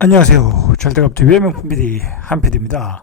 안녕하세요. 절대값TV의 명품 PD 한PD입니다.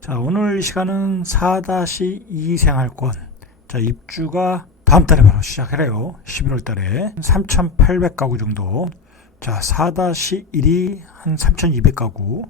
자, 오늘 시간은 4-2 생활권. 자, 입주가 다음 달에 바로 시작해요. 11월 달에 3,800가구 정도. 자, 4-1이 한 3,200가구.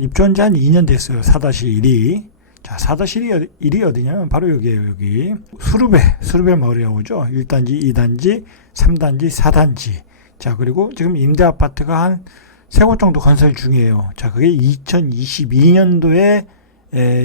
입주한 지 한 2년 됐어요. 4-1이. 자, 4-1이 어디냐면 바로 여기에요. 여기 수르베 마을이라고 하죠. 1단지, 2단지, 3단지, 4단지. 자, 그리고 지금 임대 아파트가 한 3곳 정도 건설 중이에요. 자, 그게 2022년도에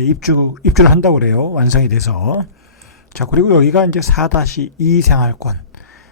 입주를 한다고 그래요. 완성이 돼서. 자, 그리고 여기가 이제 4-2 생활권.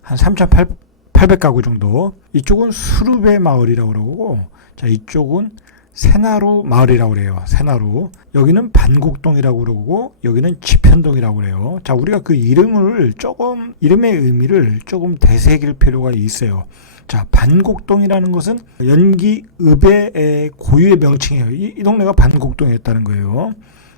한 3,800가구 정도. 이쪽은 수르베 마을이라고 그러고, 자, 이쪽은 새나루 마을이라고 그래요. 새나루. 여기는 반곡동이라고 그러고, 여기는 지편동이라고 그래요. 자, 우리가 그 이름의 의미를 조금 되새길 필요가 있어요. 자, 반곡동이라는 것은 연기읍의 고유의 명칭이에요. 이 동네가 반곡동이었다는 거예요.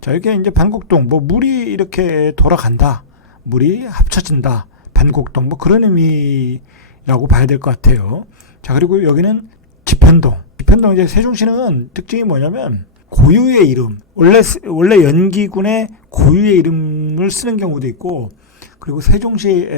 자, 이게 이제 반곡동, 뭐 물이 이렇게 돌아간다, 물이 합쳐진다, 반곡동, 뭐 그런 의미라고 봐야 될 것 같아요. 자, 그리고 여기는 지편동. 지편동 이제 세종시는 특징이 뭐냐면 고유의 이름, 원래 연기군의 고유의 이름을 쓰는 경우도 있고. 그리고 세종시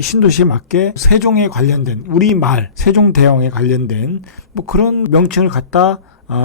신도시에 맞게 세종에 관련된 우리말, 세종대왕에 관련된 뭐 그런 명칭을 갖다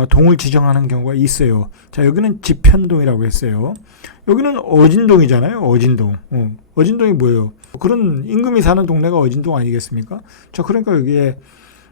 동을 지정하는 경우가 있어요. 자, 여기는 지편동이라고 했어요. 여기는 어진동이잖아요. 어진동. 어진동이 뭐예요? 그런 임금이 사는 동네가 어진동 아니겠습니까? 자, 그러니까 여기에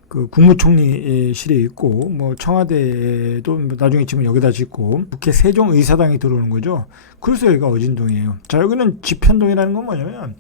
그 국무총리실이 있고, 뭐 청와대도 나중에 지금 여기다 짓고, 국회 세종의사당이 들어오는 거죠. 그래서 여기가 어진동이에요. 자, 여기는 지편동이라는 건 뭐냐면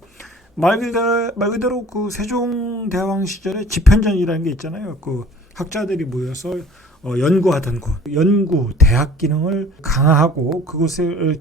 말 그대로 그 세종대왕 시절에 지편전이라는 게 있잖아요. 그 학자들이 모여서 연구하던 곳, 연구 대학 기능을 강화하고 그것을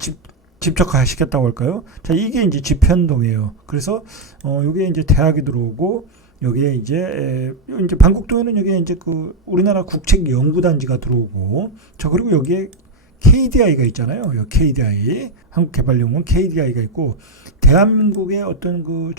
집적화시켰다고 할까요? 자, 이게 이제 지편동이에요. 그래서 여기에 이제 대학이 들어오고, 여기에 이제 반곡동에는 여기에 이제 그 우리나라 국책연구단지가 들어오고, 자, 그리고 여기에 KDI가 있잖아요. 여기 KDI, 한국개발연구원 KDI가 있고, 대한민국의 어떤 그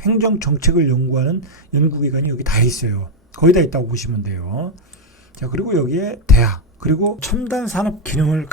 행정 정책을 연구하는 연구기관이 여기 다 있어요. 거의 다 있다고 보시면 돼요. 자, 그리고 여기에 대학, 그리고 첨단 산업 기능을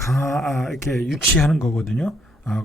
이렇게 유치하는 거거든요.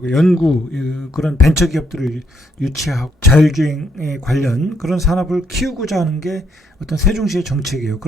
그 연구, 그런 벤처 기업들을 유치하고 자율주행에 관련 그런 산업을 키우고자 하는 게 어떤 세종시의 정책이에요.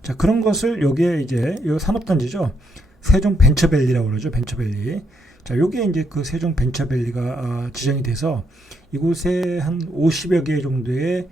자, 그런 것을 여기에 이제 요 산업단지죠. 세종 벤처밸리라고 그러죠. 벤처밸리. 자, 요게 이제 그 세종 벤처밸리가 지정이 돼서 이곳에 한 50여 개 정도의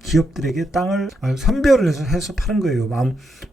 기업들에게 땅을 선별을 해서 파는 거예요.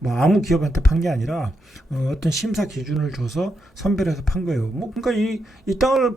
아무 기업한테 판 게 아니라 어떤 심사 기준을 줘서 선별해서 판 거예요. 뭐 그러니까 이 땅을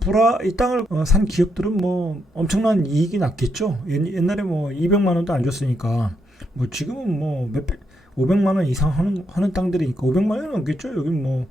산 기업들은 뭐 엄청난 이익이 났겠죠. 옛날에 뭐 200만 원도 안 줬으니까, 뭐 지금은 뭐 500만 원 이상 하는 땅들이니까 500만 원은 넘겠죠. 여기 뭐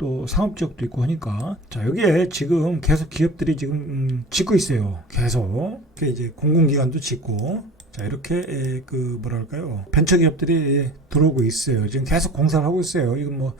또 상업지역도 있고 하니까. 자, 여기에 지금 계속 기업들이 지금 짓고 있어요. 계속 이제 공공기관도 짓고. 자, 이렇게 그 뭐랄까요, 벤처기업들이 들어오고 있어요. 지금 계속 공사를 하고 있어요. 이건 뭐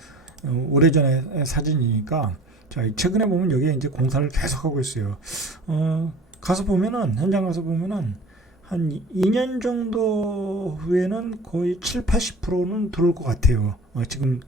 오래전에 사진이니까. 자, 최근에 보면 여기에 이제 공사를 계속 하고 있어요. 현장 가서 보면은 한 2년 정도 후에는 거의 7-80%는 들어올 것 같아요. 지금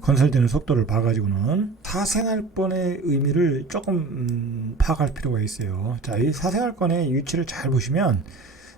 건설되는 속도를 봐가지고는. 사생활권의 의미를 조금 파악할 필요가 있어요. 자, 이 사생활권의 위치를 잘 보시면,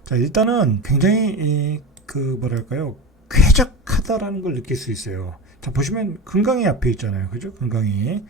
자, 일단은 굉장히 그 뭐랄까요, 쾌적하다라는 걸 느낄 수 있어요. 자, 보시면 금강이 앞에 있잖아요. 그죠? 금강이.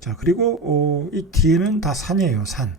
자, 그리고 이 뒤에는 다 산이에요. 산.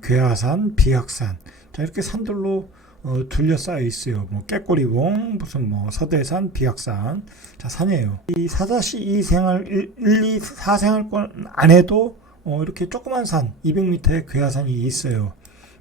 괴하산, 비학산. 자, 이렇게 산들로 둘러싸여 있어요. 뭐 깨꼬리봉, 무슨 뭐 서대산, 비학산. 자, 산이에요. 이 4-2 4생활권 안에도 이렇게 조그만 산, 200m의 괴하산이 있어요.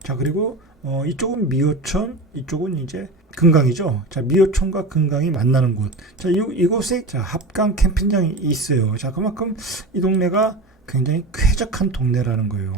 자, 그리고 이쪽은 미호천, 이쪽은 이제 금강이죠. 자, 미호천과 금강이 만나는 곳. 자, 이곳에 합강 캠핑장이 있어요. 자, 그만큼 이 동네가 굉장히 쾌적한 동네라는 거예요.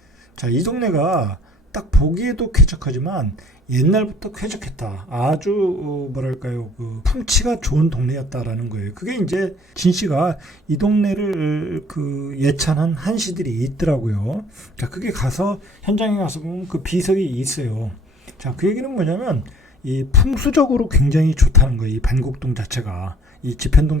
자, 이 동네가 딱 보기에도 쾌적하지만 옛날부터 쾌적했다. 아주 뭐랄까요, 그 풍치가 좋은 동네였다라는 거예요. 그게 이제 진 씨가 이 동네를 그 예찬한 한시들이 있더라고요. 자, 그게 가서 현장에 가서 보면 그 비석이 있어요. 자, 그 얘기는 뭐냐면 이 풍수적으로 굉장히 좋다는 거예요. 이 반곡동 자체가, 이 지편동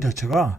자체가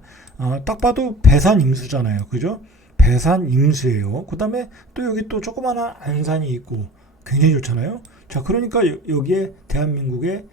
딱 봐도 배산 임수잖아요. 그죠? 배산 임수예요. 그 다음에 또 여기 또 조그마한 안산이 있고 굉장히 좋잖아요. 자, 그러니까 여기에 대한민국의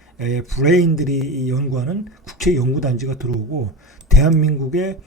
브레인들이 연구하는 국제연구단지가 들어오고, 대한민국의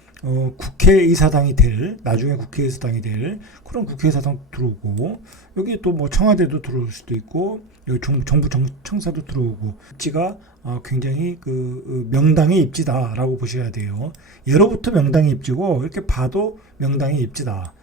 국회의사당이 될, 나중에 국회의사당이 될 그런 국회의사당 들어오고, 여기 또 뭐 청와대도 들어올 수도 있고, 여기 정부 청사도 들어오고, 입지가 굉장히 그 명당의 입지다라고 보셔야 돼요. 예로부터 명당의 입지고, 이렇게 봐도 명당의 입지다.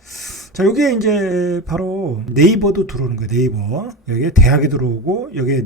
자, 여기에 이제 바로 네이버도 들어오는 거예요. 네이버. 여기에 대학이 들어오고, 여기에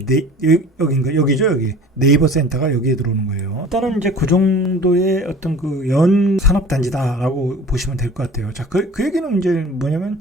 여기인가? 여기죠, 여기. 네이버 센터가 여기에 들어오는 거예요. 일단은 이제 그 정도의 어떤 그 연산업단지다라고 보시면 될 것 같아요. 자, 그 얘기는 이제 뭐냐면,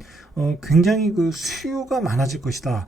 굉장히 그 수요가 많아질 것이다.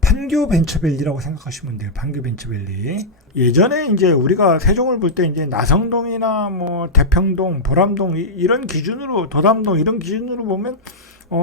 판교 벤처밸리라고 생각하시면 돼요. 판교 벤처밸리. 예전에 이제 우리가 세종을 볼 때 이제 나성동이나 뭐 대평동, 보람동 이런 기준으로, 도담동 이런 기준으로 보면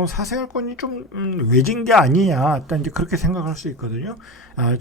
사생활권이 좀 외진 게 아니냐, 일단 이제 그렇게 생각할 수 있거든요.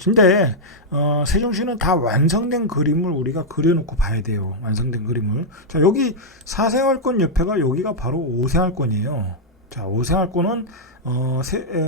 근데 세종시는 다 완성된 그림을 우리가 그려놓고 봐야 돼요. 완성된 그림을. 자, 여기 사생활권 옆에가 여기가 바로 오생활권이에요. 자, 오생활권은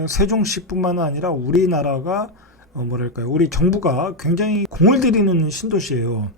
세종시뿐만 아니라 우리나라가 뭐랄까요, 우리 정부가 굉장히 공을 들이는 신도시예요.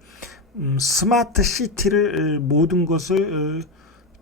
스마트 시티를 모든 것을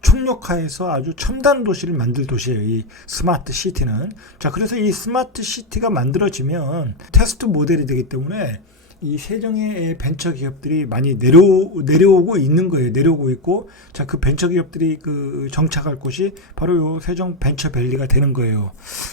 총력화해서 아주 첨단 도시를 만들 도시예요. 이 스마트 시티는. 자, 그래서 이 스마트 시티가 만들어지면 테스트 모델이 되기 때문에 이 세종의 벤처 기업들이 많이 내려오고 있는 거예요. 내려오고 있고, 자, 그 벤처 기업들이 그 정착할 곳이 바로 요 세종 벤처밸리가 되는 거예요.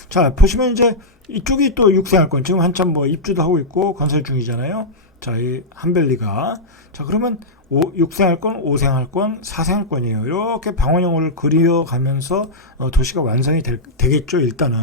자, 보시면 이제 이쪽이 또 육생활권, 지금 한참 뭐 입주도 하고 있고 건설 중이잖아요. 자, 이 한밸리가. 자, 그러면 육생활권, 오생활권, 사생활권이에요. 이렇게 방원형을 그려가면서 도시가 완성이 되겠죠. 일단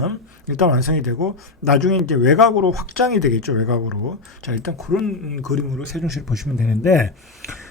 완성이 되고, 나중에 이제 외곽으로 확장이 되겠죠. 외곽으로. 자, 일단 그런 그림으로 세종시를 보시면 되는데,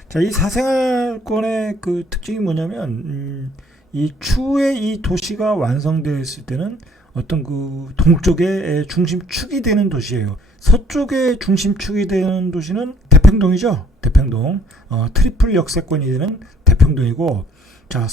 자, 이 사생활권의 그 특징이 뭐냐면, 이 추후에 이 도시가 완성되었을 때는 어떤 그 동쪽에 중심축이 되는 도시예요. 서쪽에 중심축이 되는 도시는 대평동이죠. 대평동. 트리플 역세권이 되는 대평동이고, 자,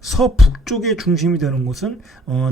서북쪽에 중심이 되는 곳은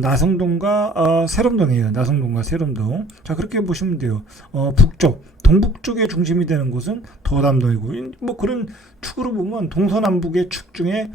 나성동과 세롬동이에요. 나성동과 세롬동. 자, 그렇게 보시면 돼요. 동북쪽에 중심이 되는 곳은 도담동이고, 뭐 그런 축으로 보면 동서남북의 축 중에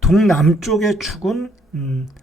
동남쪽의 축은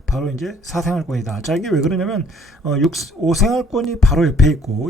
바로 이제 사생활권이다. 자, 이게 왜 그러냐면, 오생활권이 바로 옆에 있고,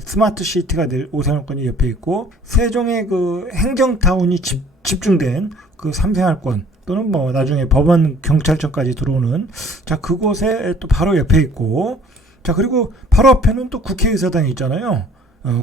스마트 시티가 될 오생활권이 옆에 있고, 세종의 그 행정타운이 집중된 그 삼생활권, 또는 뭐 나중에 법원, 경찰청까지 들어오는, 자, 그곳에 또 바로 옆에 있고, 자, 그리고 바로 앞에는 또 국회의사당이 있잖아요.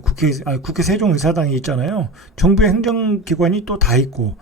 국회 세종의사당이 있잖아요. 정부의 행정기관이 또 다 있고.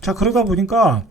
자, 그러다 보니까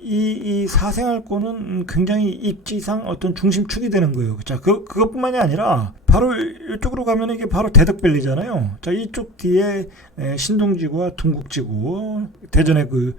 이 사생활권은 굉장히 입지상 어떤 중심축이 되는 거예요. 자, 그것뿐만이 아니라 바로 이쪽으로 가면 이게 바로 대덕밸리잖아요. 자, 이쪽 뒤에 신동지구와 동국지구, 대전에 그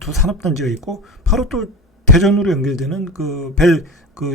두 산업단지가 있고, 바로 또 대전으로 연결되는 그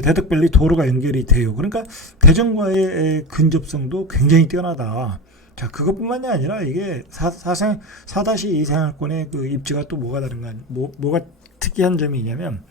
대덕밸리 도로가 연결이 돼요. 그러니까 대전과의 근접성도 굉장히 뛰어나다. 자, 그것뿐만이 아니라 이게 4-2 생활권의 그 입지가 또 뭐가 다른가, 뭐가 특이한 점이 있냐면,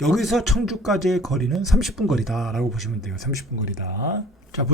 여기서 청주까지의 거리는 30분 거리다라고 보시면 돼요. 30분 거리다. 자,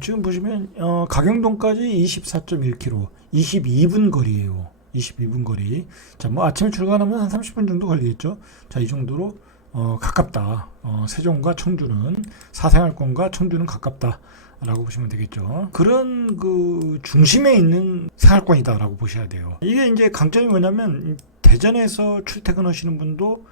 지금 보시면 가경동까지 24.1km, 22분 거리예요. 22분 거리. 자, 뭐 아침에 출발하면 한 30분 정도 걸리겠죠. 자, 이 정도로 가깝다. 세종과 청주는, 사생활권과 청주는 가깝다 라고 보시면 되겠죠. 그런 그 중심에 있는 생활권이다 라고 보셔야 돼요. 이게 이제 강점이 뭐냐면, 대전에서 출퇴근하시는 분도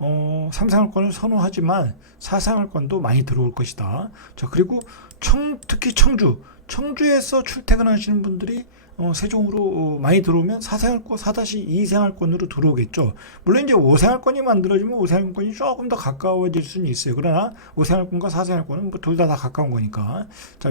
3생활권을 선호하지만 4생활권도 많이 들어올 것이다. 자, 그리고 특히 청주에서 출퇴근하시는 분들이 세종으로 많이 들어오면 4-2 생활권으로 들어오겠죠. 물론 이제 5생활권이 만들어지면 5생활권이 조금 더 가까워질 수는 있어요. 그러나 5생활권과 4생활권은 뭐 둘 다 가까운 거니까. 자,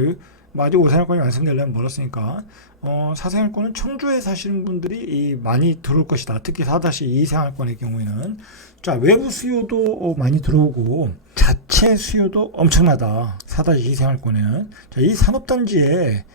뭐 아직 5생활권이 완성되려면 멀었으니까 4생활권은 청주에 사시는 분들이 많이 들어올 것이다. 특히 4-2 생활권의 경우에는 자, 외부 수요도 많이 들어오고 자체 수요도 엄청나다. 4-2 생활권에는 자, 이 산업단지에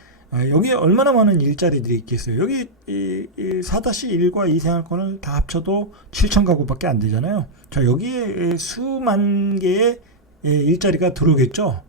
여기에 얼마나 많은 일자리들이 있겠어요. 여기 이 4-1과 2 생활권을 다 합쳐도 7천 가구밖에 안 되잖아요. 자, 여기에 수만 개의 일자리가 들어오겠죠.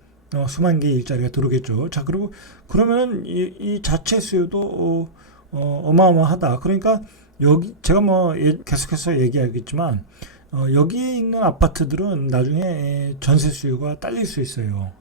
수만 개의 일자리가 들어오겠죠. 자, 그리고 그러면은 이 자체 수요도 어마어마하다. 그러니까 여기 제가 뭐 계속해서 얘기하겠지만 여기에 있는 아파트들은 나중에 전세 수요가 딸릴 수 있어요.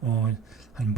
한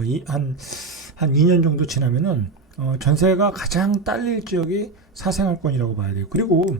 2년 정도 지나면은 전세가 가장 딸릴 지역이 사생활권이라고 봐야 돼요. 그리고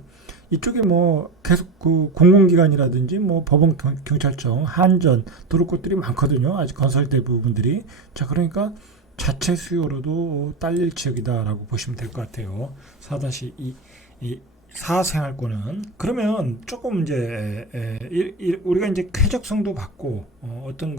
이쪽에 뭐 계속 그 공공기관이라든지 뭐 법원, 경찰청, 한전 들어올 곳들이 많거든요. 아직 건설대 부분들이. 자, 그러니까 자체 수요로도 딸릴 지역이다라고 보시면 될 것 같아요. 4-2 사생활권은. 그러면 조금 이제 우리가 이제 쾌적성도 받고 어떤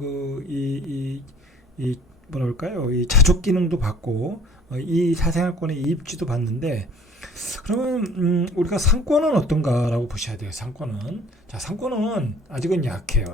뭐랄까요, 이 자족 기능도 받고 이 사생활권의 입지도 받는데, 그러면 우리가 상권은 어떤가라고 보셔야 돼요. 상권은 자, 상권은 아직은 약해요.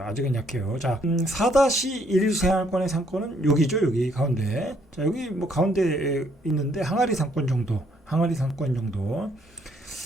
자, 4-1 생활권의 상권은 여기죠. 여기 가운데. 자, 여기 뭐 가운데에 있는데 항아리 상권 정도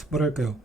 뭐랄까요,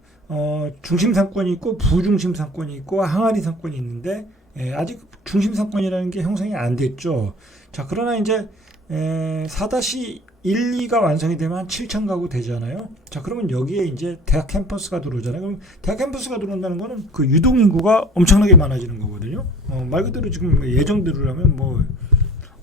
중심 상권이 있고 부중심 상권이 있고 항아리 상권이 있는데 아직 중심 상권이라는 게 형성이 안 됐죠. 자, 그러나 이제 4-1, 2가 완성이 되면 한 7천 가구 되잖아요. 자, 그러면 여기에 이제 대학 캠퍼스가 들어오잖아요. 그럼 대학 캠퍼스가 들어온다는 거는 그 유동 인구가 엄청나게 많아지는 거거든요. 말 그대로 지금 예정대로라면 뭐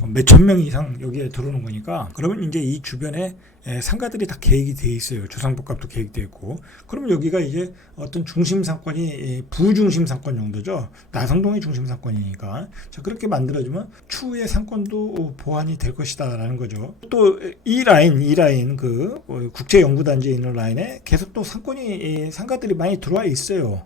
몇천 명 이상 여기에 들어오는 거니까, 그러면 이제 이 주변에 상가들이 다 계획이 돼 있어요. 주상복합도 계획되어 있고. 그러면 여기가 이제 어떤 중심 상권이 부중심 상권 정도죠. 나성동이 중심 상권이니까. 자, 그렇게 만들어지면 추후에 상권도 보완이 될 것이다라는 거죠. 또 이 라인 그 국제연구단지에 있는 라인에 계속 또 상가들이 많이 들어와 있어요.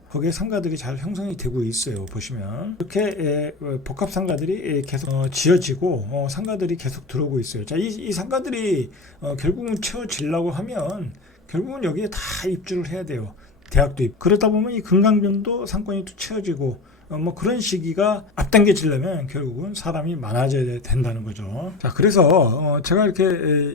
거기에 상가들이 잘 형성이 되고 있어요. 보시면 이렇게 복합 상가들이 계속 지어지고 상가들이 계속 들어오고 있어요. 자, 이 상가들이 결국은 채워지려고 하면 결국은 여기에 다 입주를 해야 돼요. 대학도 그러다 보면 이 금강변도 상권이 또 채워지고 뭐 그런 시기가 앞당겨지려면 결국은 사람이 많아져야 된다는 거죠. 자, 그래서 제가 이렇게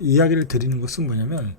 이야기를 드리는 것은 뭐냐면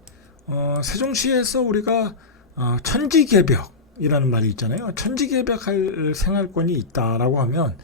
세종시에서 우리가 천지개벽이라는 말이 있잖아요. 천지개벽할 생활권이 있다라고 하면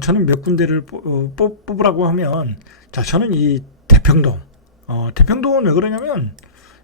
저는 몇 군데를 뽑으라고 하면, 자, 저는 이 대평동은 왜 그러냐면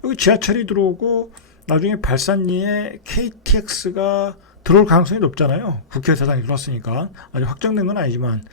여기 지하철이 들어오고 나중에 발산리에 KTX가 들어올 가능성이 높잖아요. 국회의사당이 들어왔으니까. 아직 확정된 건 아니지만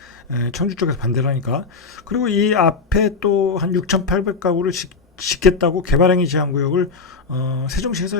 청주 쪽에서 반대를 하니까. 그리고 이 앞에 또 한 6,800가구를 짓겠다고 개발행위 제한구역을 세종시에서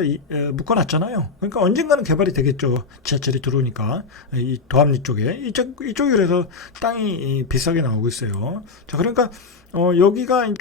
묶어놨잖아요. 그러니까 언젠가는 개발이 되겠죠. 지하철이 들어오니까. 이 도합리 쪽에. 이쪽이 그래서 땅이 비싸게 나오고 있어요. 자, 그러니까 여기가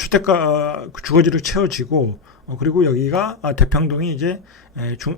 주거지로 채워지고 그리고 여기가 대평동이 이제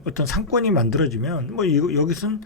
어떤 상권이 만들어지면 뭐 여기서는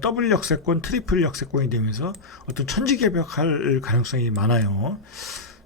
더블 역세권, 트리플 역세권이 되면서 어떤 천지개벽할 가능성이 많아요.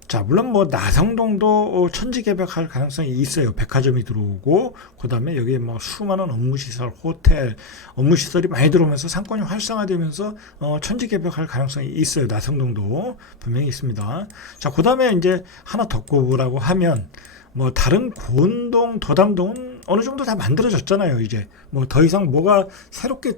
자, 물론 뭐 나성동도 천지개벽할 가능성이 있어요. 백화점이 들어오고 그다음에 여기에 뭐 수많은 업무시설, 호텔, 업무시설이 많이 들어오면서 상권이 활성화되면서 천지개벽할 가능성이 있어요. 나성동도 분명히 있습니다. 자, 그다음에 이제 하나 더 꼽으라고 하면 뭐 다른 고운동, 도담동은 어느 정도 다 만들어졌잖아요. 이제 뭐 더 이상 뭐가 새롭게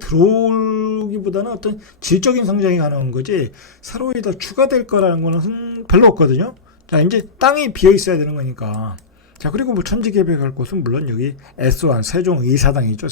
들어오기보다는 어떤 질적인 성장이 가능한 거지 새로이 더 추가될 거라는 거는 별로 없거든요. 자, 이제 땅이 비어 있어야 되는 거니까. 자, 그리고 뭐 천지개벽할 곳은 물론 여기 S1 세종의사당이죠.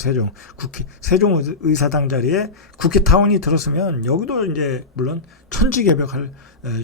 세종의사당 자리에 국회타운이 들었으면 여기도 이제 물론 천지개벽할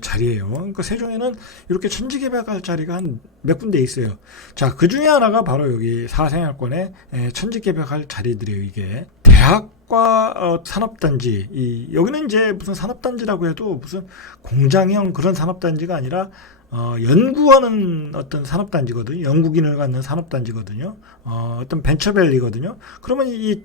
자리예요. 그러니까 세종에는 이렇게 천지개벽할 자리가 한 몇 군데 있어요. 자, 그 중에 하나가 바로 여기 사생활권에 천지개벽할 자리들이에요. 이게 대학과 산업단지, 여기는 이제 무슨 산업단지라고 해도 무슨 공장형 그런 산업단지가 아니라 연구하는 어떤 산업단지거든요. 연구기능을 갖는 산업단지거든요. 어떤 벤처밸리거든요. 그러면 이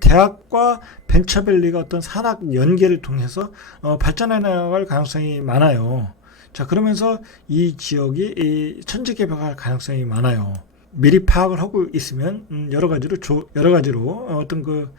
대학과 벤처밸리가 어떤 산학 연계를 통해서 발전해 나갈 가능성이 많아요. 자, 그러면서 이 지역이 천지개벽할 가능성이 많아요. 미리 파악을 하고 있으면 여러 가지로 어떤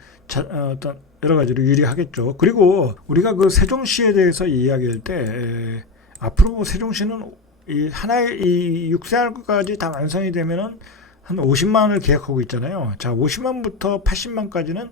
여러 가지로 유리하겠죠. 그리고 우리가 그 세종시에 대해서 이야기할 때 앞으로 세종시는 이 하나의 이 6세알까지 다 완성이 되면은 한 50만 원을 계획하고 있잖아요. 자, 50만부터 80만까지는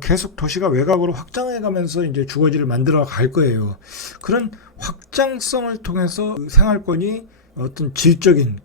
계속 도시가 외곽으로 확장해가면서 이제 주거지를 만들어 갈 거예요. 그런 확장성을 통해서 생활권이 어떤 질적인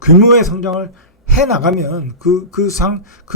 규모의 성장을 해 나가면 그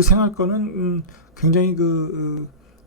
생활권은 굉장히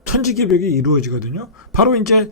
천지개벽이 이루어지거든요. 바로 이제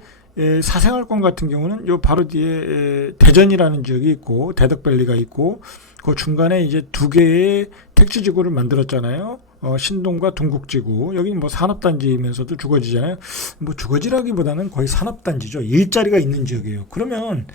사생활권 같은 경우는 요 바로 뒤에 대전이라는 지역이 있고 대덕밸리가 있고 그 중간에 이제 두 개의 택지지구를 만들었잖아요. 신동과 동국지구. 여기는 뭐 산업단지이면서도 주거지잖아요. 뭐 주거지라기보다는 거의 산업단지죠. 일자리가 있는 지역이에요. 그러면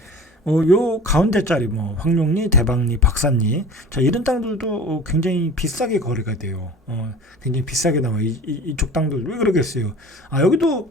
요 가운데 자리 뭐 황룡리, 대방리, 박산리 자 이런 땅들도 굉장히 비싸게 거래가 돼요. 굉장히 비싸게 나와요. 이쪽 땅들 왜 그러겠어요? 아 여기도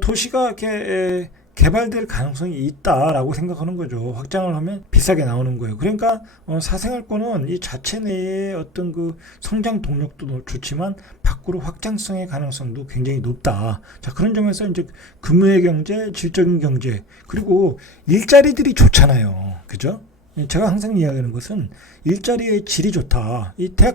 도시가 이렇게 개발될 가능성이 있다라고 생각하는 거죠. 확장을 하면 비싸게 나오는 거예요. 그러니까 사생활권은 이 자체 내에 어떤 그 성장 동력도 좋지만 밖으로 확장성의 가능성도 굉장히 높다. 자, 그런 점에서 이제 규모의 경제, 질적인 경제, 그리고 일자리들이 좋잖아요. 그죠? 제가 항상 이야기하는 것은 일자리의 질이 좋다. 이 대학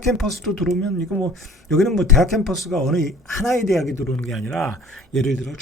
캠퍼스도 들어오면 이거 뭐 여기는 뭐 대학 캠퍼스가 어느 하나의 대학이 들어오는 게 아니라 예를 들어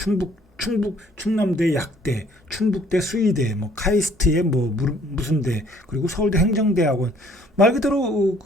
충남대 약대, 충북대 수의대, 뭐 카이스트의 뭐 무슨 대, 그리고 서울대 행정대학원 말 그대로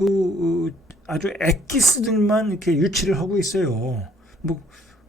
아주 엑기스들만 이렇게 유치를 하고 있어요. 뭐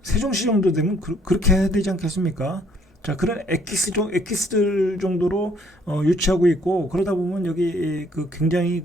세종시 정도 되면 그렇게 해야 되지 않겠습니까? 자, 그런 엑기스들 정도로 유치하고 있고 그러다 보면 여기 굉장히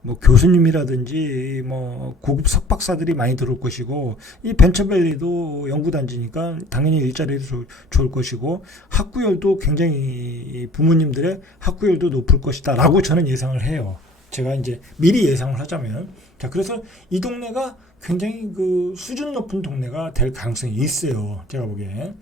뭐 교수님이라든지 뭐 고급 석박사들이 많이 들어올 것이고 이 벤처밸리도 연구단지니까 당연히 일자리도 좋을 것이고 학구열도 굉장히 부모님들의 학구열도 높을 것이다 라고 저는 예상을 해요. 제가 이제 미리 예상을 하자면 자 그래서 이 동네가 굉장히 수준 높은 동네가 될 가능성이 있어요. 제가 보기에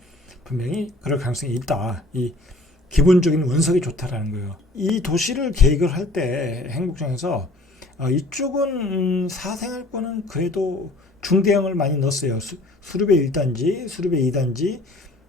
분명히 그럴 가능성이 있다. 이 기본적인 원석이 좋다라는 거예요. 이 도시를 계획을 할 때 행복장에서 이쪽은 사생활권은 그래도 중대형을 많이 넣었어요. 수룹의 1단지, 수룹의 2단지,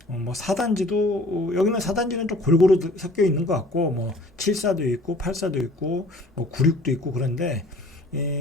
뭐 4단지도 여기는 4단지는 좀 골고루 섞여 있는 것 같고 뭐 74도 있고 84도 있고 뭐 96도 있고 그런데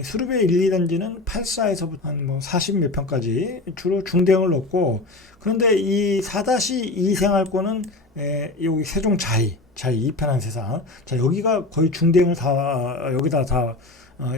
수룹의 1, 2단지는 84에서부터 한 뭐 40 몇 평까지 주로 중대형을 넣고 그런데 이 4-2 생활권은 여기 세종 자이 2편한 세상 자 여기가 거의 중대형을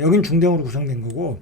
여긴 중대형으로 구성된 거고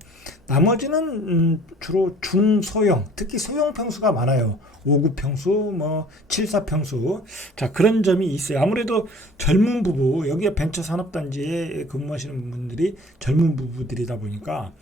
나머지는 주로 중소형 특히 소형 평수가 많아요. 5구 평수 뭐 7사 평수 자 그런 점이 있어요. 아무래도 젊은 부부 여기가 벤처 산업단지에 근무하시는 분들이 젊은 부부들이다 보니까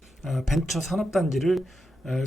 벤처 산업단지를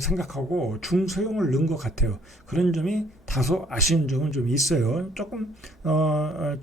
생각하고 중소형을 넣은 것 같아요. 그런 점이 다소 아쉬운 점은 좀 있어요. 조금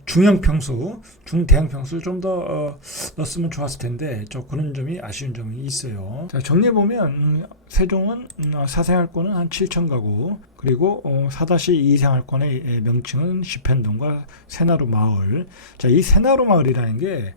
중형 평수, 중대형 평수를 좀 더 넣었으면 좋았을 텐데 그런 점이 아쉬운 점이 있어요. 자, 정리해 보면 세종은 사생활권은 한 7천 가구 그리고 4-2 생활권의 명칭은 시pen동과 새나루 마을. 자, 이 새나루 마을이라는 게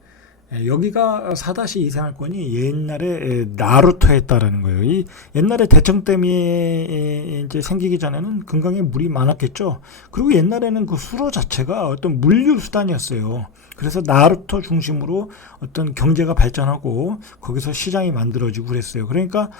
여기가 4-2 생활권이 옛날에 나루터였다라는 거예요. 이 옛날에 대청댐이 이제 생기기 전에는 금강에 물이 많았겠죠. 그리고 옛날에는 그 수로 자체가 어떤 물류 수단이었어요. 그래서 나루터 중심으로 어떤 경제가 발전하고 거기서 시장이 만들어지고 그랬어요. 그러니까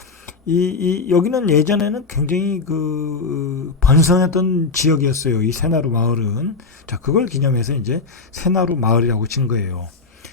여기는 예전에는 굉장히 번성했던 지역이었어요. 이 새나루 마을은. 자, 그걸 기념해서 이제 새나루 마을이라고 진 거예요.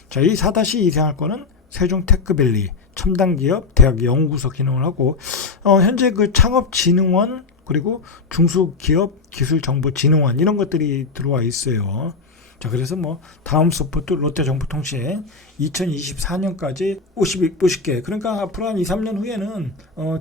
자, 이 4-2 생활권은 세종 테크밸리, 첨단기업, 대학 연구소 기능을 하고 현재 창업진흥원 그리고 중소기업 기술정보진흥원 이런 것들이 들어와 있어요. 자, 그래서 뭐 다음 소프트 롯데정보통신 2024년까지 50개 그러니까 앞으로 한 2-3년 후에는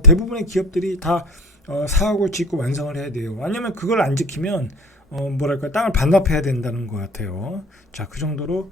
대부분의 기업들이 다 사업을 짓고 완성을 해야 돼요. 왜냐면 그걸 안 지키면 땅을 반납해야 된다는 것 같아요. 자, 그 정도로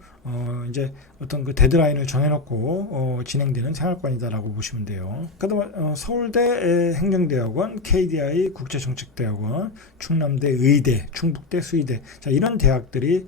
이제 어떤 데드라인을 정해놓고 진행되는 생활권이다라고 보시면 돼요. 그다음 서울대 행정대학원, KDI 국제정책대학원, 충남대 의대, 충북대 수의대, 자 이런 대학들이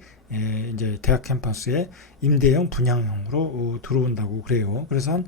이제 대학 캠퍼스에 임대형 분양형으로 들어온다고 그래요. 그래서 한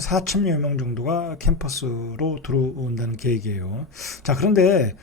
4천여 명 정도가 캠퍼스로 들어온다는 계획이에요. 자, 그런데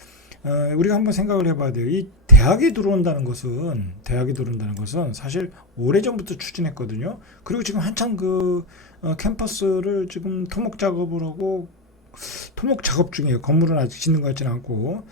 우리가 한번 생각을 해봐야 돼요. 이 대학이 들어온다는 것은 사실 오래전부터 추진했거든요. 그리고 지금 한창 캠퍼스를 지금 토목 작업을 하고 토목 작업 중이에요. 건물은 아직 짓는 것 같지는 않고.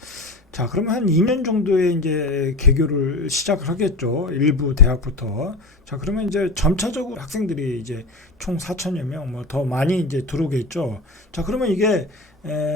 자, 그러면 한 2년 정도에 이제 개교를 시작을 하겠죠. 일부 대학부터. 자, 그러면 이제 점차적으로 학생들이 이제 총 4천여 명, 뭐 더 많이 이제 들어오겠죠. 자, 그러면 이게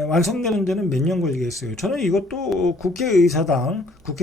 완성되는 데는 몇 년 걸리겠어요. 저는 이것도 국회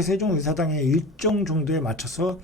세종의사당의 일정 정도에 맞춰서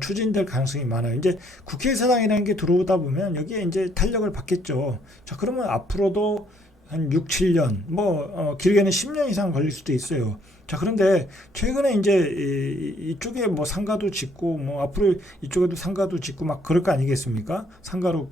추진될 가능성이 많아요. 이제 국회의사당이라는 게 들어오다 보면 여기에 이제 탄력을 받겠죠. 자, 그러면 앞으로도 한 6, 7년, 길게는 10년 이상 걸릴 수도 있어요. 자, 그런데 최근에 이제 이쪽에 뭐 상가도 짓고, 앞으로 이쪽에도 상가도 짓고 막 그럴 거 아니겠습니까? 상가로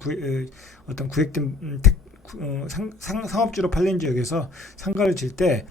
어떤 구획된 상업지로 팔린 지역에서 상가를 질 때,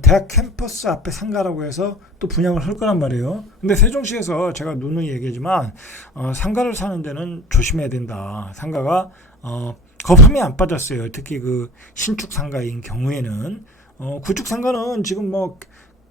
대학 캠퍼스 앞에 상가라고 해서 또 분양을 할 거란 말이에요. 근데 세종시에서 제가 누누이 얘기하지만, 상가를 사는 데는 조심해야 된다. 상가가, 거품이 안 빠졌어요. 특히 신축 상가인 경우에는 구축 상가는 지금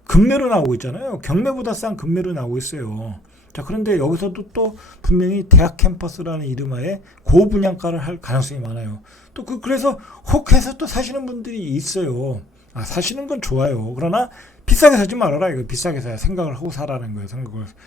금매로 나오고 있잖아요. 경매보다 싼 금매로 나오고 있어요. 자, 그런데 여기서도 또 분명히 대학 캠퍼스라는 이름하에 고분양가를 할 가능성이 많아요. 또 그래서 혹해서 또 사시는 분들이 있어요. 사시는 건 좋아요. 그러나 비싸게 사지 말아라. 이거 비싸게 사야 생각을 하고 사라는 거예요.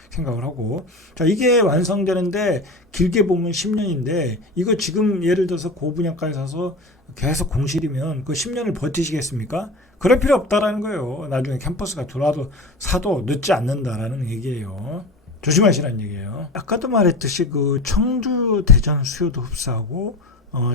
생각을 하고. 자, 이게 완성되는데 길게 보면 10년인데 이거 지금 예를 들어서 고분양가에 사서 계속 공실이면 그 10년을 버티시겠습니까? 그럴 필요 없다라는 거예요. 나중에 캠퍼스가 들어와도 사도 늦지 않는다라는 얘기예요. 조심하시라는 얘기예요. 아까도 말했듯이 청주, 대전 수요도 흡사하고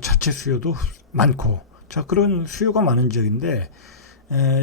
자체 수요도 많고, 자, 그런 수요가 많은 지역인데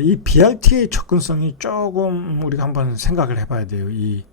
이 BRT의 접근성이 조금 우리가 한번 생각을 해봐야 돼요. 이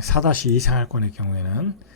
4-2 생활권의 경우에는.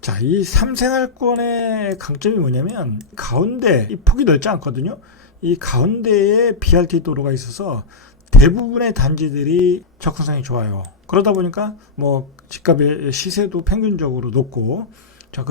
자, 이 3생활권의 강점이 뭐냐면 가운데 이 폭이 넓지 않거든요. 이 가운데에 BRT 도로가 있어서 대부분의 단지들이 접근성이 좋아요. 그러다 보니까 집값의 시세도 평균적으로 높고, 자,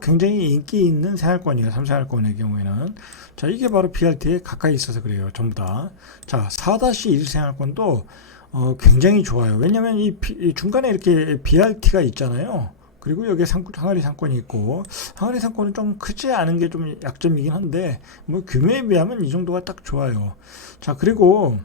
굉장히 인기 있는 생활권이에요. 3생활권의 경우에는. 자, 이게 바로 BRT에 가까이 있어서 그래요. 전부 다. 자, 4-1 생활권도 굉장히 좋아요. 왜냐면 이 중간에 이렇게 BRT가 있잖아요. 그리고 여기에 항아리 상권이 있고, 항아리 상권은 좀 크지 않은 게 좀 약점이긴 한데, 규모에 비하면 이 정도가 딱 좋아요. 자, 그리고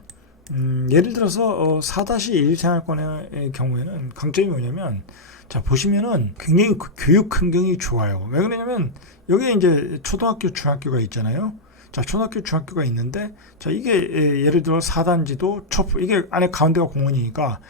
예를 들어서 4-1 생활권의 경우에는 강점이 뭐냐면, 자, 보시면은 굉장히 교육 환경이 좋아요. 왜 그러냐면 여기에 이제 초등학교, 중학교가 있잖아요. 자, 초등학교, 중학교가 있는데, 자, 이게 예를 들어 4단지도 이게 안에 가운데가 공원이니까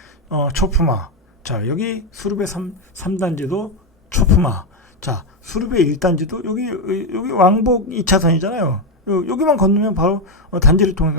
초품화. 자, 여기 수룹의 3단지도 초품화. 자, 수룹의 1단지도 여기 왕복 2차선이잖아요. 여기만 건너면 바로 단지를 통해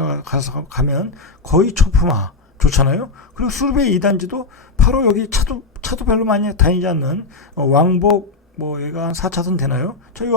가면 거의 초품화. 좋잖아요. 그리고 수룹의 2단지도 바로 여기 차도 별로 많이 다니지 않는 왕복 여기가 한 4차선 되나요? 저기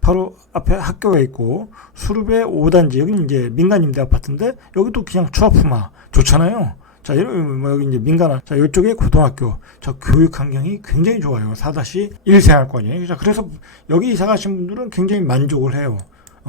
바로 앞에 학교가 있고, 수룹의 5단지 여기는 이제 민간 임대 아파트인데 여기도 그냥 초품화 좋잖아요. 자, 여기 이제 민간, 자, 이쪽에 고등학교. 자, 교육 환경이 굉장히 좋아요. 4-1 생활권이에요. 자, 그래서 여기 이사 가신 분들은 굉장히 만족을 해요.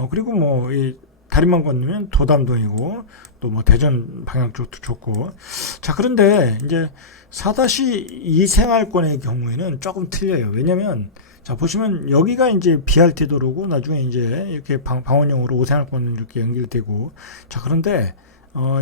그리고 이 다리만 건너면 도담동이고, 또 대전 방향 쪽도 좋고. 자, 그런데 이제 4-2 생활권의 경우에는 조금 틀려요. 왜냐면, 자, 보시면 여기가 이제 BRT 도로고, 나중에 이제 이렇게 방원형으로 5생활권 이렇게 연결되고. 자, 그런데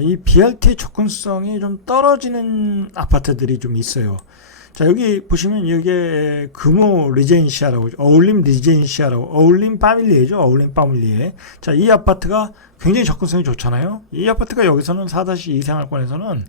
이 BRT 접근성이 좀 떨어지는 아파트들이 좀 있어요. 자, 여기 보시면 이게 금호 리젠시아라고, 어울림 리젠시아라고, 어울림 파밀리에죠. 어울림 파밀리에. 자, 이 아파트가 굉장히 접근성이 좋잖아요. 이 아파트가 여기서는 4-2 생활권에서는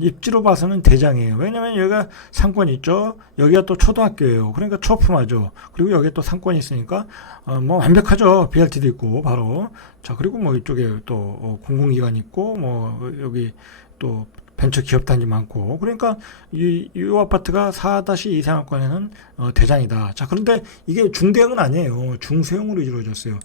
입지로 봐서는 대장이에요. 왜냐면 여기가 상권이 있죠. 여기가 또 초등학교예요. 그러니까 초품화죠. 그리고 여기에 또 상권이 있으니까 완벽하죠. BRT도 있고 바로. 자, 그리고 이쪽에 또 공공기관 있고, 여기 또 벤처 기업단지 많고, 그러니까 이 아파트가 4-2 생활권에는 대장이다. 자, 그런데 이게 중대형은 아니에요. 중소형으로 이루어졌어요.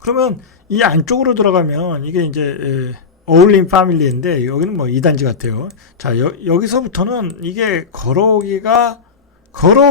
그러면 이 안쪽으로 들어가면 이게 이제 어울림 패밀리인데 여기는 뭐 2단지 같아요. 자, 여기서부터는 이게 걸어올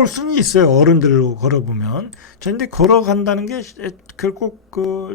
수는 있어요. 어른들로 걸어보면. 자, 근데 걸어간다는 게 결국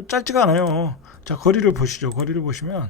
짧지가 않아요. 자, 거리를 보시죠. 거리를 보시면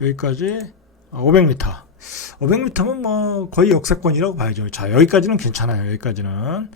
여기까지 500m. 500m면 뭐 거의 역세권이라고 봐야죠. 자, 여기까지는 괜찮아요. 여기까지는.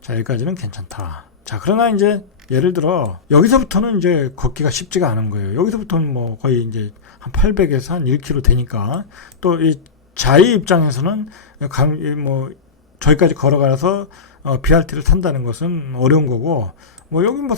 자, 여기까지는 괜찮다. 자, 그러나 이제 예를 들어 여기서부터는 이제 걷기가 쉽지가 않은 거예요. 여기서부터는 뭐 거의 이제 한 800에서 한 1km 되니까 또 이 자의 입장에서는 뭐 저기까지 걸어가서 BRT를 탄다는 것은 어려운 거고 뭐 여기 뭐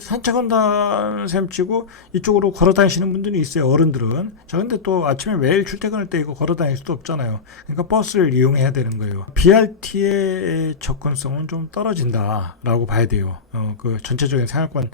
산책한다는 셈 치고 이쪽으로 걸어 다니시는 분들이 있어요. 어른들은. 자, 근데 또 아침에 매일 출퇴근할 때 이거 걸어 다닐 수도 없잖아요. 그러니까 버스를 이용해야 되는 거예요. BRT의 접근성은 좀 떨어진다라고 봐야 돼요. 그 전체적인 생활권,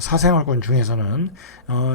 사생활권 중에서는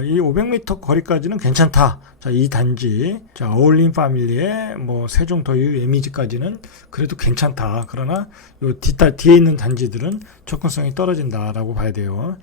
이 500m 거리까지는 괜찮다. 자, 이 단지, 자, 어울림 패밀리의 뭐 세종 더유 에미지까지는 그래도 괜찮다. 그러나 요 뒤에 있는 단지들은 접근성이 떨어진다라고 봐야 돼요.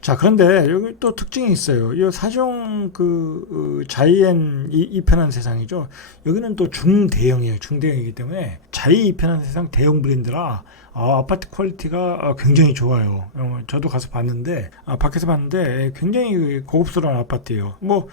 자, 그런데 여기 또 특징이 있어요. 이 사종 자이엔 이편한 세상이죠. 여기는 또 중대형이에요. 중대형이기 때문에 자이 이편한 세상 대형 브랜드라 아파트 퀄리티가 굉장히 좋아요. 저도 가서 봤는데 밖에서 봤는데 굉장히 고급스러운 아파트예요. 뭐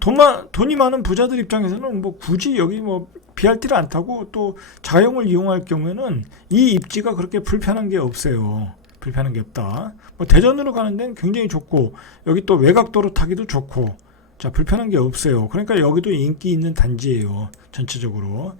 돈이 많은 부자들 입장에서는 뭐 굳이 여기 뭐 BRT를 안 타고 또 자영을 이용할 경우에는 이 입지가 그렇게 불편한 게 없어요. 불편한 게 없다. 뭐 대전으로 가는 데는 굉장히 좋고 여기 또 외곽도로 타기도 좋고 자, 불편한 게 없어요. 그러니까 여기도 인기 있는 단지예요. 전체적으로.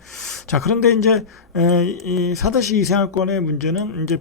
자, 그런데 이제 이 4-2 생활권의 문제는 이제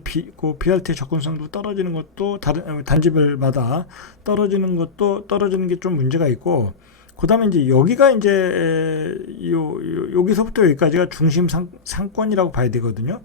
BRT 접근성도 떨어지는 것도 다른 단지별마다 떨어지는 게 좀 문제가 있고 그다음에 이제 여기가 이제 여기서부터 여기까지가 중심 상권이라고 봐야 되거든요.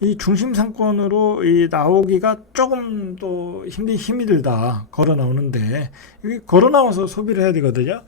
이 중심 상권으로 나오기가 조금 또 힘이 들다. 걸어 나오는데 여기 걸어 나와서 소비를 해야 되거든요.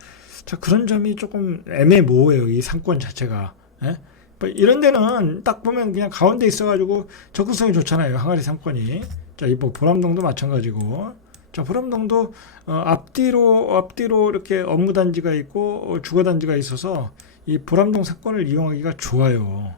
자, 그런 점이 조금 애매모호해요. 이 상권 자체가. 예? 뭐 이런 데는 딱 보면 그냥 가운데 있어가지고 접근성이 좋잖아요. 항아리 상권이. 자, 이 뭐 보람동도 마찬가지고. 자, 보람동도 앞뒤로 이렇게 업무 단지가 있고 주거 단지가 있어서 이 보람동 상권을 이용하기가 좋아요.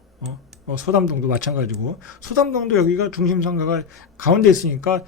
소담동도 마찬가지고 소담동도 여기가 중심상가가 가운데 있으니까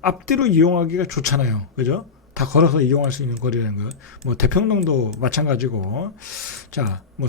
앞뒤로 이용하기가 좋잖아요. 그죠? 다 걸어서 이용할 수 있는 거리라는 거. 뭐 대평동도 마찬가지고 뭐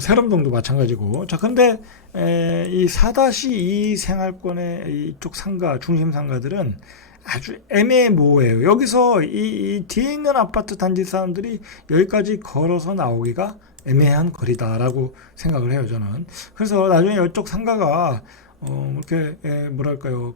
세롬동도 마찬가지고. 자, 근데 이 4-2 생활권의 이쪽 상가, 중심 상가들은 아주 애매모호해요. 여기서 이 뒤에 있는 아파트 단지 사람들이 여기까지 걸어서 나오기가 애매한 거리다라고 생각을 해요, 저는. 그래서 나중에 이쪽 상가가 이렇게 뭐랄까요,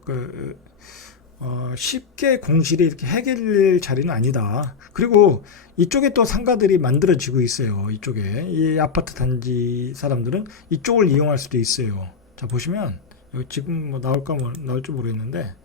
쉽게 공실이 이렇게 해결될 자리는 아니다. 그리고 이쪽에 또 상가들이 만들어지고 있어요. 이쪽에 이 아파트 단지 사람들은 이쪽을 이용할 수도 있어요. 자, 보시면 여기 지금 뭐 나올지 모르겠는데.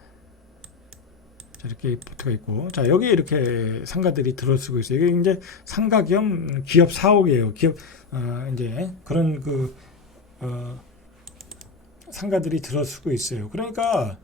자, 이렇게 포트가 있고, 자, 여기 이렇게 상가들이 들어서고 있어요. 이게 이제 상가 겸 기업 사옥이에요. 이제 그런 상가들이 들어서고 있어요. 그러니까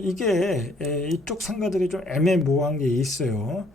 이게 이쪽 상가들이 좀 애매모호한 게 있어요.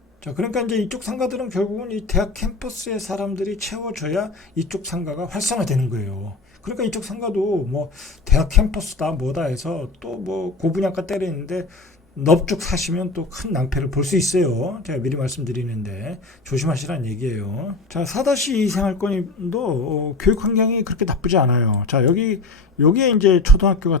자, 그러니까 이제 이쪽 상가들은 결국은 이 대학 캠퍼스의 사람들이 채워줘야 이쪽 상가가 활성화되는 거예요. 그러니까 이쪽 상가도 뭐 대학 캠퍼스다 뭐다 해서 또 뭐 고분양가 때리는데 넙죽 사시면 또 큰 낭패를 볼 수 있어요. 제가 미리 말씀드리는데 조심하시라는 얘기예요. 자, 4-2 생활권도 교육 환경이 그렇게 나쁘지 않아요. 자, 여기에 이제 초등학교가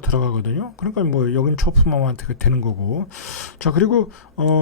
들어가거든요. 그러니까 뭐 여긴 초품화한테 되는 거고. 자, 그리고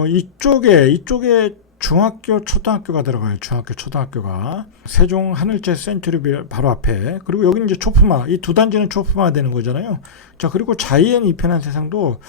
이쪽에 중학교, 초등학교가 들어가요. 중학교, 초등학교가. 세종 하늘재 센츄리 바로 앞에. 그리고 여기는 이제 초품화. 이 두 단지는 초품화 되는 거잖아요. 자, 그리고 자이엔 이편한 세상도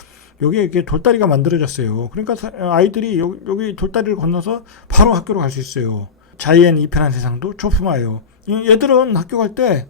여기에 이렇게 돌다리가 만들어졌어요. 그러니까 아이들이 여기 돌다리를 건너서 바로 학교로 갈 수 있어요. 자이엔 이편한 세상도 초품화예요. 아이들은 학교 갈 때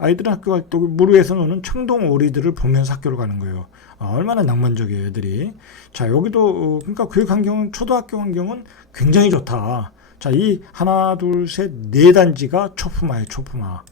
물 위에서 노는 청동 오리들을 보면서 학교를 가는 거예요. 얼마나 낭만적이에요, 애들이. 자, 여기도 그러니까 교육 환경은 초등학교 환경은 굉장히 좋다. 자, 이 하나, 둘, 셋, 네 단지가 초품화예요, 초품화.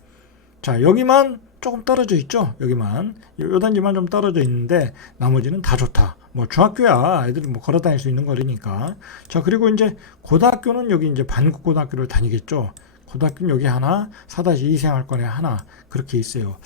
자, 여기만 조금 떨어져 있죠. 여기만 요 단지만 좀 떨어져 있는데 나머지는 다 좋다. 뭐 중학교야 애들이 뭐 걸어 다닐 수 있는 거리니까. 자, 그리고 이제 고등학교는 여기 이제 반국고등학교를 다니겠죠. 고등학교는 여기 하나, 4-2 생활권에 하나 그렇게 있어요.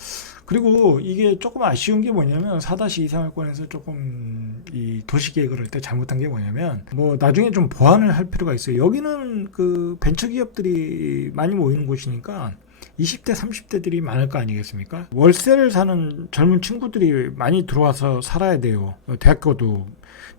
그리고 이게 조금 아쉬운 게 뭐냐면 4-2 생활권에서 조금 이 도시계획을 할 때 잘못한 게 뭐냐면 뭐 나중에 좀 보완을 할 필요가 있어요. 여기는 그 벤처기업들이 많이 모이는 곳이니까 20대, 30대들이 많을 거 아니겠습니까? 월세를 사는 젊은 친구들이 많이 들어와서 살아야 돼요. 대학교도,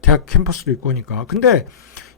대학 캠퍼스도 있고 하니까. 근데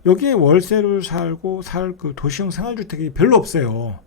여기에 월세를 살고 살 그 도시형 생활주택이 별로 없어요.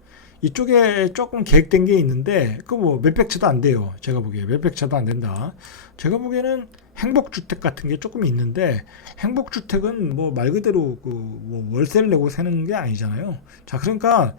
이쪽에 조금 계획된 게 있는데 그 뭐 몇백 채도 안 돼요. 제가 보기에 몇백 채도 안 된다. 제가 보기에는 행복주택 같은 게 조금 있는데 행복주택은 뭐 말 그대로 그 뭐 월세를 내고 사는 게 아니잖아요. 자, 그러니까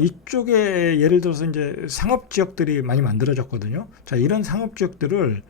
이쪽에 예를 들어서 이제 상업 지역들이 많이 만들어졌거든요. 자, 이런 상업 지역들을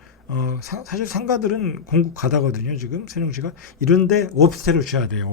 사실 상가들은 공급 과다거든요. 지금 세종시가 이런데 오피스텔을 줘야 돼요.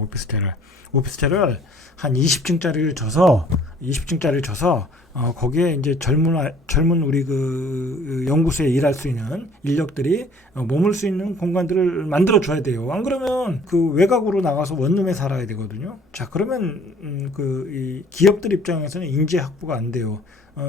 오피스텔을 한 20층짜리를 줘서 거기에 이제 젊은 우리 그 연구소에 일할 수 있는 인력들이 머물 수 있는 공간들을 만들어 줘야 돼요. 안 그러면 그 외곽으로 나가서 원룸에 살아야 되거든요. 자, 그러면 이 기업들 입장에서는 인재 확보가 안 돼요.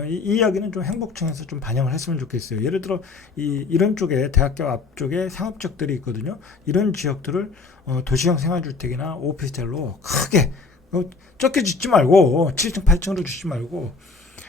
이 이야기는 좀 행복청에서 좀 반영을 했으면 좋겠어요. 예를 들어 이런 쪽에 대학교 앞쪽에 상업지역들이 있거든요. 이런 지역들을 도시형 생활주택이나 오피스텔로 크게 적게 짓지 말고 7층, 8층으로 짓지 말고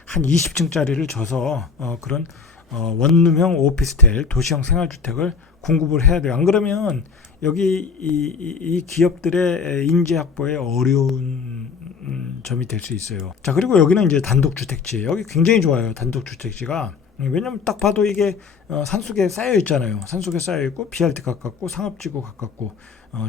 한 20층짜리를 줘서 그런 원룸형 오피스텔, 도시형 생활주택을 공급을 해야 돼요. 안 그러면 여기 이 기업들의 인재 확보에 어려운 점이 될 수 있어요. 자, 그리고 여기는 이제 단독주택지. 여기 굉장히 좋아요. 단독주택지가. 왜냐면 딱 봐도 이게 산속에 쌓여 있잖아요. 산속에 쌓여 있고 BRT 가깝고 상업지구 가깝고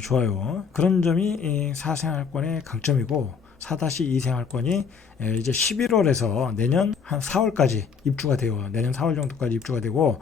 좋아요. 그런 점이 이 4생활권의 강점이고 4-2 생활권이 이제 11월에서 내년 한 4월까지 입주가 돼요. 내년 4월 정도까지 입주가 되고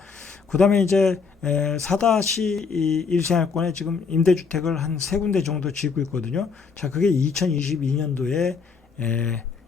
그 다음에 이제 4-1 생활권에 지금 임대주택을 한 3군데 정도 짓고 있거든요. 자, 그게 2022년도에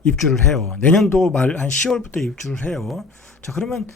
입주를 해요. 내년도 말 한 10월부터 입주를 해요. 자, 그러면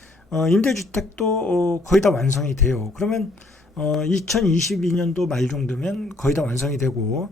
임대주택도 거의 다 완성이 돼요. 그러면 2022년도 말 정도면 거의 다 완성이 되고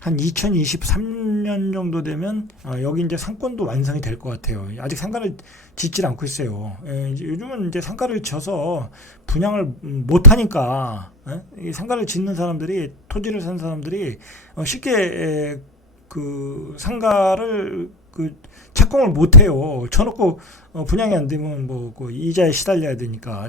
한 2023년 정도 되면 여기 이제 상권도 완성이 될 것 같아요. 아직 상가를 짓질 않고 있어요. 요즘은 이제 상가를 져서 분양을 못 하니까 이 상가를 짓는 사람들이 토지를 산 사람들이 쉽게 그 상가를 그 착공을 못 해요. 쳐놓고 분양이 안 되면 뭐 그 이자에 시달려야 되니까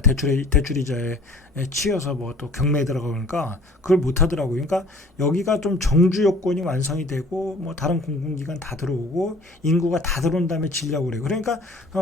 대출 이자에 치여서 뭐 또 경매에 들어가니까 그걸 못 하더라고요. 그러니까 여기가 좀 정주 요건이 완성이 되고 뭐 다른 공공기관 다 들어오고 인구가 다 들어온 다음에 지려고 그래요. 그러니까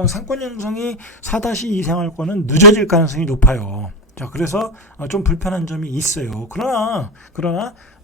상권 형성이 4-2 생활권은 늦어질 가능성이 높아요. 자, 그래서 좀 불편한 점이 있어요. 그러나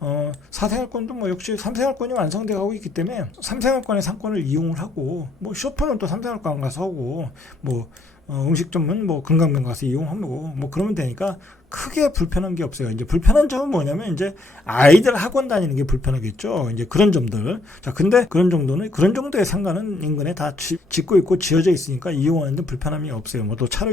4생활권도 뭐 역시 3생활권이 완성되어 가고 있기 때문에 3생활권의 상권을 이용을 하고 뭐 쇼핑은 또 3생활권 가서 하고 뭐 음식점은 뭐 금강면 가서 이용하고 뭐 그러면 되니까 크게 불편한 게 없어요. 이제 불편한 점은 뭐냐면 이제 아이들 학원 다니는 게 불편하겠죠. 이제 그런 점들. 자, 근데 그런 정도의 상가는 인근에 다 짓고 있고 지어져 있으니까 이용하는데 불편함이 없어요. 뭐 또 차로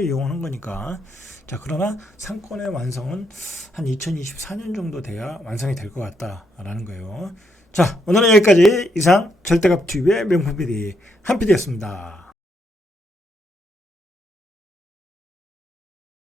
이용하는 거니까. 자, 그러나 상권의 완성은 한 2024년 정도 돼야 완성이 될 것 같다라는 거예요. 자, 오늘은 여기까지 이상 절대값TV의 명품 PD 한 PD였습니다.